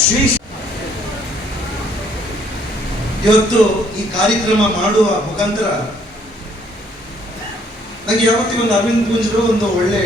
ಶ್ರೀ ಇವತ್ತು ಈ ಕಾರ್ಯಕ್ರಮ ಮಾಡುವ ಮುಖಾಂತರ ನನಗೆ ಯಾವತ್ತಿಗೂ ಒಂದು ಅರವಿಂದ್ ಪೂಂಜರು ಒಂದು ಒಳ್ಳೆ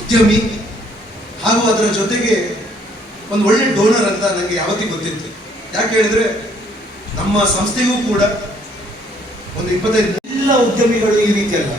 ಉದ್ಯಮಿ ಹಾಗೂ ಅದರ ಜೊತೆಗೆ ಒಂದು ಒಳ್ಳೆ ಡೋನರ್ ಅಂತ ನನಗೆ ಯಾವತ್ತಿಗೂ ಗೊತ್ತಿತ್ತು. ಯಾಕೆ ಹೇಳಿದ್ರೆ ನಮ್ಮ ಸಂಸ್ಥೆಗೂ ಕೂಡ ಒಂದು 25 ಎಲ್ಲ ಉದ್ಯಮಿಗಳು ಈ ರೀತಿ ಅಲ್ಲ.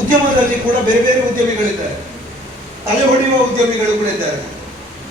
ಉದ್ಯಮದಲ್ಲಿ ಕೂಡ ಬೇರೆ ಬೇರೆ ಉದ್ಯಮಿಗಳಿದ್ದಾರೆ, ತಲೆ ಹೊಡೆಯುವ ಉದ್ಯಮಿಗಳು ಕೂಡ ಇದ್ದಾರೆ,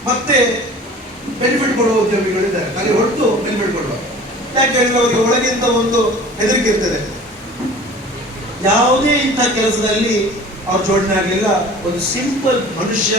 ಮತ್ತೆ ಬೆನಿಫಿಟ್ ಕೊಡುವ ಉದ್ಯಮಿಗಳಿದ್ದಾರೆ. ತಲೆ ಹೊಡೆದು ಬೆನಿಫಿಟ್ ಕೊಡುವ. ಯಾಕೆ ಹೇಳಿದ್ರೆ ಅವರಿಗೆ ಒಳಗಿಂತ ಒಂದು ಹೆದರಿಕೆ ಇರ್ತದೆ. ಯಾವುದೇ ಇಂಥ ಕೆಲಸದಲ್ಲಿ ಅವ್ರ ಜೋಡಣೆ ಆಗಲಿಲ್ಲ. ಒಂದು ಸಿಂಪಲ್ ಮನುಷ್ಯ,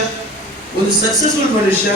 ಒಂದು ಸಕ್ಸಸ್ಫುಲ್ ಮನುಷ್ಯ,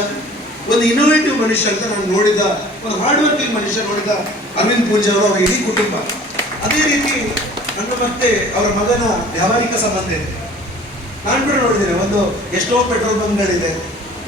ಒಂದು ಇನೋವೇಟಿವ್ ಮನುಷ್ಯ ಅಂತ ನಾನು ನೋಡಿದ, ಒಂದು ಹಾರ್ಡ್ ವರ್ಕಿಂಗ್ ಮನುಷ್ಯ ನೋಡಿದ ಅರವಿಂದ್ ಪೂಂಜಾ ಅವರು, ಅವರ ಇಡೀ ಕುಟುಂಬ. ಅದೇ ರೀತಿ ನನ್ನ ಮತ್ತೆ ಅವರ ಮಗನ ವ್ಯಾವಹಾರಿಕ ಸಂಬಂಧ ಇದೆ. ನಾನು ಕೂಡ ನೋಡಿದ್ದೇನೆ, ಒಂದು ಎಷ್ಟೋ ಪೆಟ್ರೋಲ್ ಬಂಕ್ಗಳಿದೆ.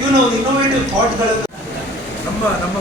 ಇವನ ಒಂದು ಇನೋವೇಟಿವ್ ಥಾಟ್ಗಳನ್ನು ನಮ್ಮ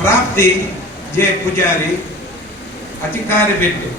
ಪ್ರಾಪ್ತಿ ಜೆ ಪೂಜಾರಿ, ಅಧಿಕಾರಿ ಬೆಟ್ಟು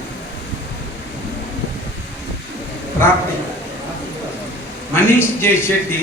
ಪ್ರಾಪ್ತಿ, ಮನೀಶ್ ಜೆ ಶೆಟ್ಟಿ,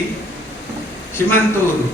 ಶಿಮಂತೂರು,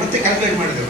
ಮತ್ತೆ ಕ್ಯಾಲ್ಕುಲೇಟ್ ಮಾಡಿದ್ರು.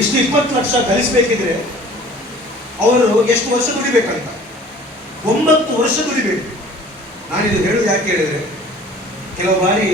ಇಷ್ಟು 20 ಲಕ್ಷ ಗಳಿಸಬೇಕಿದ್ರೆ ಅವರು ಎಷ್ಟು ವರ್ಷ ದುಡಿಬೇಕಂತ. 9 ವರ್ಷ ದುಡಿಬೇಕು. ನಾನಿದು ಹೇಳೋದು ಯಾಕೆ ಹೇಳಿದ್ರೆ, ಕೆಲವು ಬಾರಿ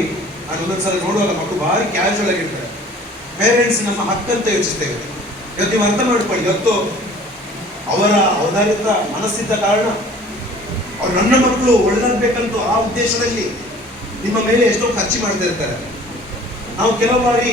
ನಾನು ಒಂದೊಂದ್ಸಲ ನೋಡುವಾಗ ಮಕ್ಕಳು ಭಾರಿ ಕ್ಯಾಶುವಲ್ ಆಗಿರ್ತಾರೆ. ಪೇರೆಂಟ್ಸ್ ನಮ್ಮ ಹಕ್ಕಂತ ಯೋಚಿಸ್ತೇವೆ. ಇವತ್ತು ನೀವು ಅರ್ಥ ಮಾಡ್ಕೊಳ್ಳಿ, ಇವತ್ತು ಅವರ ಅವಧಾರಿತ ಮನಸ್ಸಿದ್ದ ಕಾರಣ ಅವ್ರು ನನ್ನ ಮಕ್ಕಳು ಒಳ್ಳೆದಾಗಬೇಕಂತೂ ಆ ಉದ್ದೇಶದಲ್ಲಿ ನಿಮ್ಮ ಮೇಲೆ ಎಷ್ಟೋ ಖರ್ಚು ಮಾಡ್ತಾ ಇರ್ತಾರೆ. ನಾವು ಕೆಲವು ಬಾರಿ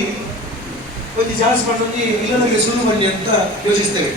ಒಂದು ಜಾಸ್ತಿ ಮಾಡೋದು ಇಲ್ಲ, ನಮಗೆ ಸುಳ್ಳು ಬನ್ನಿ ಅಂತ ಯೋಚಿಸ್ತೇವೆ.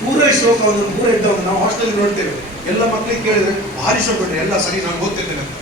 ಪೂರ ಶ್ಲೋಕ ಒಂದು ಪೂರ ಇದ್ದವನು ನಾವು ಹಾಸ್ಟೆಲ್ ನೋಡ್ತೇವೆ. ಎಲ್ಲ ಮಕ್ಕಳಿಗೆ ಕೇಳಿದ್ರೆ ಭಾರಿ ಶ್ಲೋಕ, ಎಲ್ಲ ಸರಿ ನಾನು ಓದ್ತಿದ್ದೇನೆ ಅಂತ.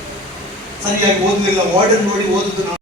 ಸರಿಯಾಗಿ ಓದಲಿಲ್ಲ, ವಾರ್ಡನ್ ನೋಡಿ ಓದುದು ನಾವು